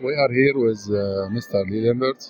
We are here with Mr. Lee Lambert,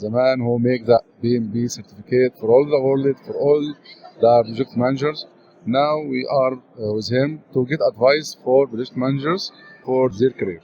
the man who make the PMP certificate for all the world, for all the project managers. Now we are with him to get advice for project managers for their career.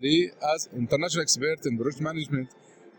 Lee, as international expert in project management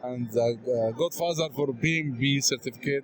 and the godfather for PMP certificate,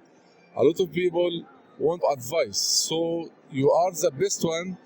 a lot of people want advice. So you are the best one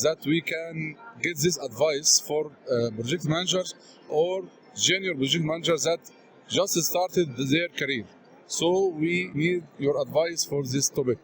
that we can get this advice for project managers or junior project managers that just started their career. So we need your advice for this topic.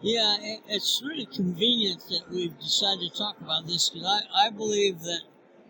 Yeah, it's really convenient that we've decided to talk about this because I believe that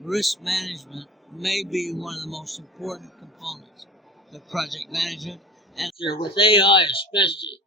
risk management may be one of the most important components of project management. And with AI especially,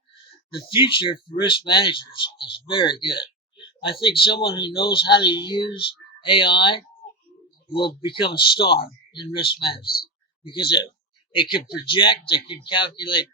the future for risk managers is very good. I think someone who knows how to use AI will become a star in risk management because it can project, it can calculate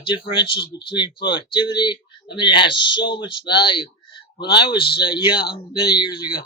differentials between productivity. I mean, it has so much value. When I was young, many years ago,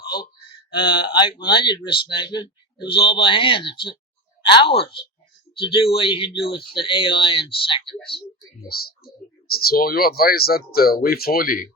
when I did risk management, it was all by hand. It took hours to do what you can do with the AI in seconds. Yes. So you advise that we fully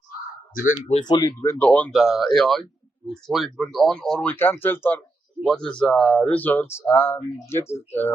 depend on the AI, we fully depend on, or we can filter what is the results and get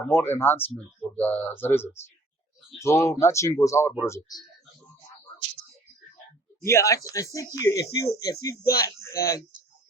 more enhancement for the results. So matching with our project. Yeah, I think if you've got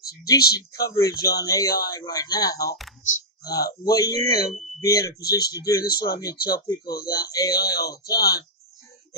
some decent coverage on AI right now, what you're going to be in a position to do. This is what I'm going to tell people about AI all the time: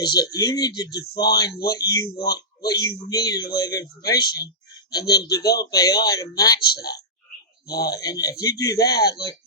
is that you need to define what you want, what you need in the way of information, and then develop AI to match that. And if you do that, like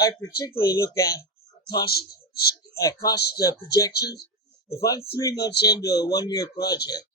I particularly look at cost projections. If I'm 3 months into a 1 year project,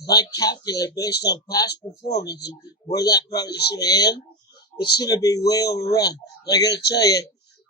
if I calculate based on past performance and where that project is going to end, it's going to be way overrun. And I got to tell you,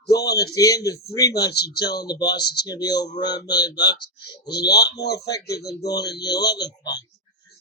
going at the end of 3 months and telling the boss it's going to be overrun $1 million is a lot more effective than going in the 11th month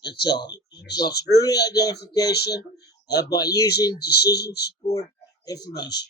and telling it. So it's early identification by using decision support information.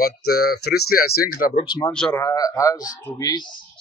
But firstly, I think the project manager has to be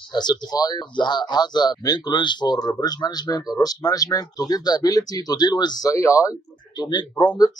certified, has a main college for project management or risk management to get the ability to deal with the AI, to make prompt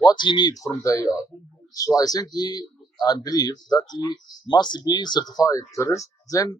what he needs from the AI. So I think I believe that he must be certified first, then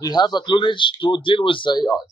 he have a knowledge to deal with the AI,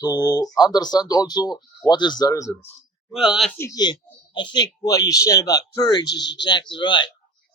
to understand also what is the result. Well, I think what you said about courage is exactly right.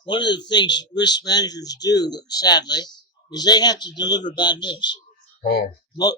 One of the things risk managers do, sadly, is they have to deliver bad news. Oh.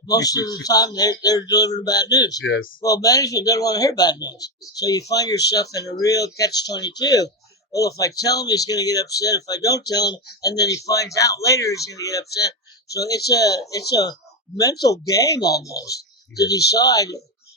Most of the time, they're delivering bad news. Yes. Well, management doesn't want to hear bad news, so you find yourself in a real catch-22. Well, if I tell him, he's going to get upset. If I don't tell him, and then he finds out later, he's going to get upset. So it's a mental game almost to decide: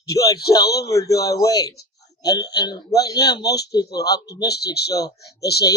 do I tell him or do I wait? And right now, most people are optimistic, so they say,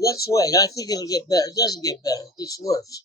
let's wait. I think it'll get better. It doesn't get better; it gets worse.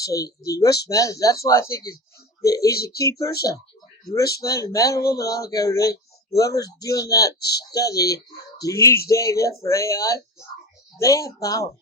So the risk manager, that's why I think he's a key person. The risk manager, man or woman, I don't care who it is, whoever's doing that study to use data for AI, they have power.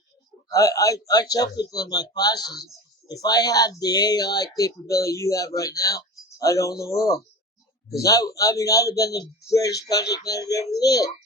I tell people in my classes, if I had the AI capability you have right now, I'd own the world. Because I mean, I'd have been the greatest project manager ever lived.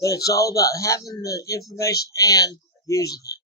But it's all about having the information and using it,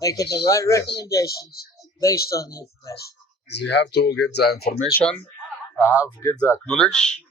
making the right recommendations based on the information. They have to get the information, have to get the knowledge.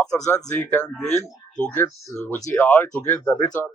After that, they can deal to get with the AI to get the better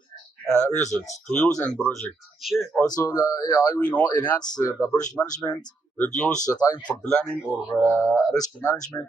results to use in project. Sure. Also, the AI we know enhance the project management, reduce the time for planning or risk management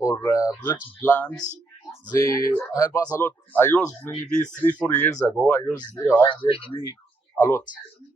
or project plans. They help us a lot. I used maybe 3-4 years ago. I used AI and helped me a lot.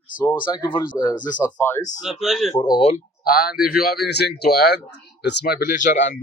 So thank you for this advice. My pleasure. For all. And if you have anything to add, it's my pleasure. And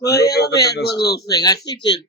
well, yeah, let me add one little thing. I think that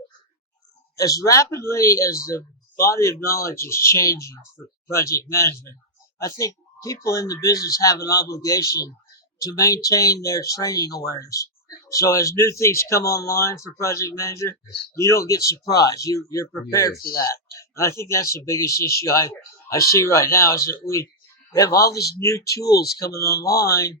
as rapidly as the body of knowledge is changing for project management, I think people in the business have an obligation to maintain their training awareness. So as new things come online for project manager, you don't get surprised. You're prepared for Yes. that. And I think that's the biggest issue I see right now is that we have all these new tools coming online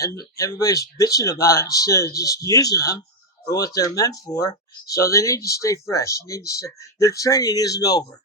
and everybody's bitching about it instead of just using them for what they're meant for. So they need to stay fresh. They need to stay, their training isn't over.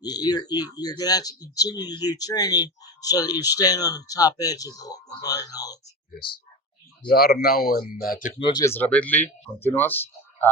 You're going to have to continue to do training so that you're staying on the top edge of body knowledge. Yes. We are now in technology is rapidly continuous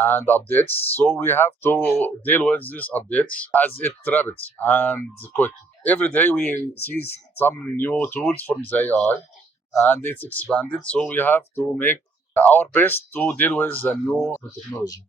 and updates, so we have to deal with these updates as it rapid and quick. Every day we see some new tools from the AI, and it's expanded. So we have to make our best to deal with the new technology.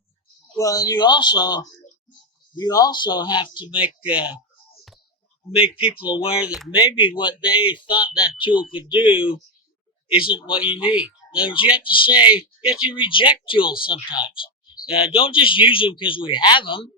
Well, and you also have to make people aware that maybe what they thought that tool could do isn't what you need. In other words, you have to reject tools sometimes. Don't just use them because we have them.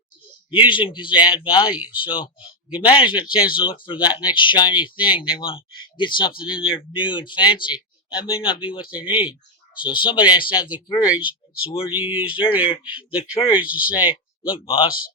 Use them because they add value. So the management tends to look for that next shiny thing. They want to get something in there new and fancy. That may not be what they need. So somebody has to have the courage. It's the word you used earlier. The courage to say, "Look, boss,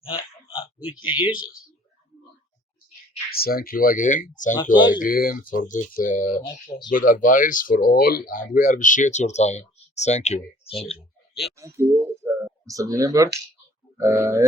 we can't use it." Thank you again. My Thank you pleasure. again for this My pleasure. good advice for all, and we appreciate your time. Thank you. Thank you. Yep. Thank you, Mr. Lee Lambert,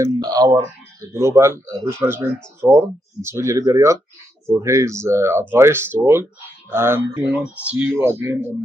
in our global risk management forum in Saudi Arabia, Riyadh, for his advice to all. And we want to see you again in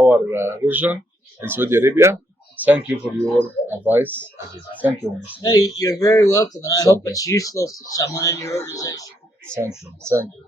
our region in Saudi Arabia. Thank you for your advice. Thank you. Mr. Hey, you're very welcome, and I Thank hope you. it's useful to someone in your organization. Thank you. Thank you.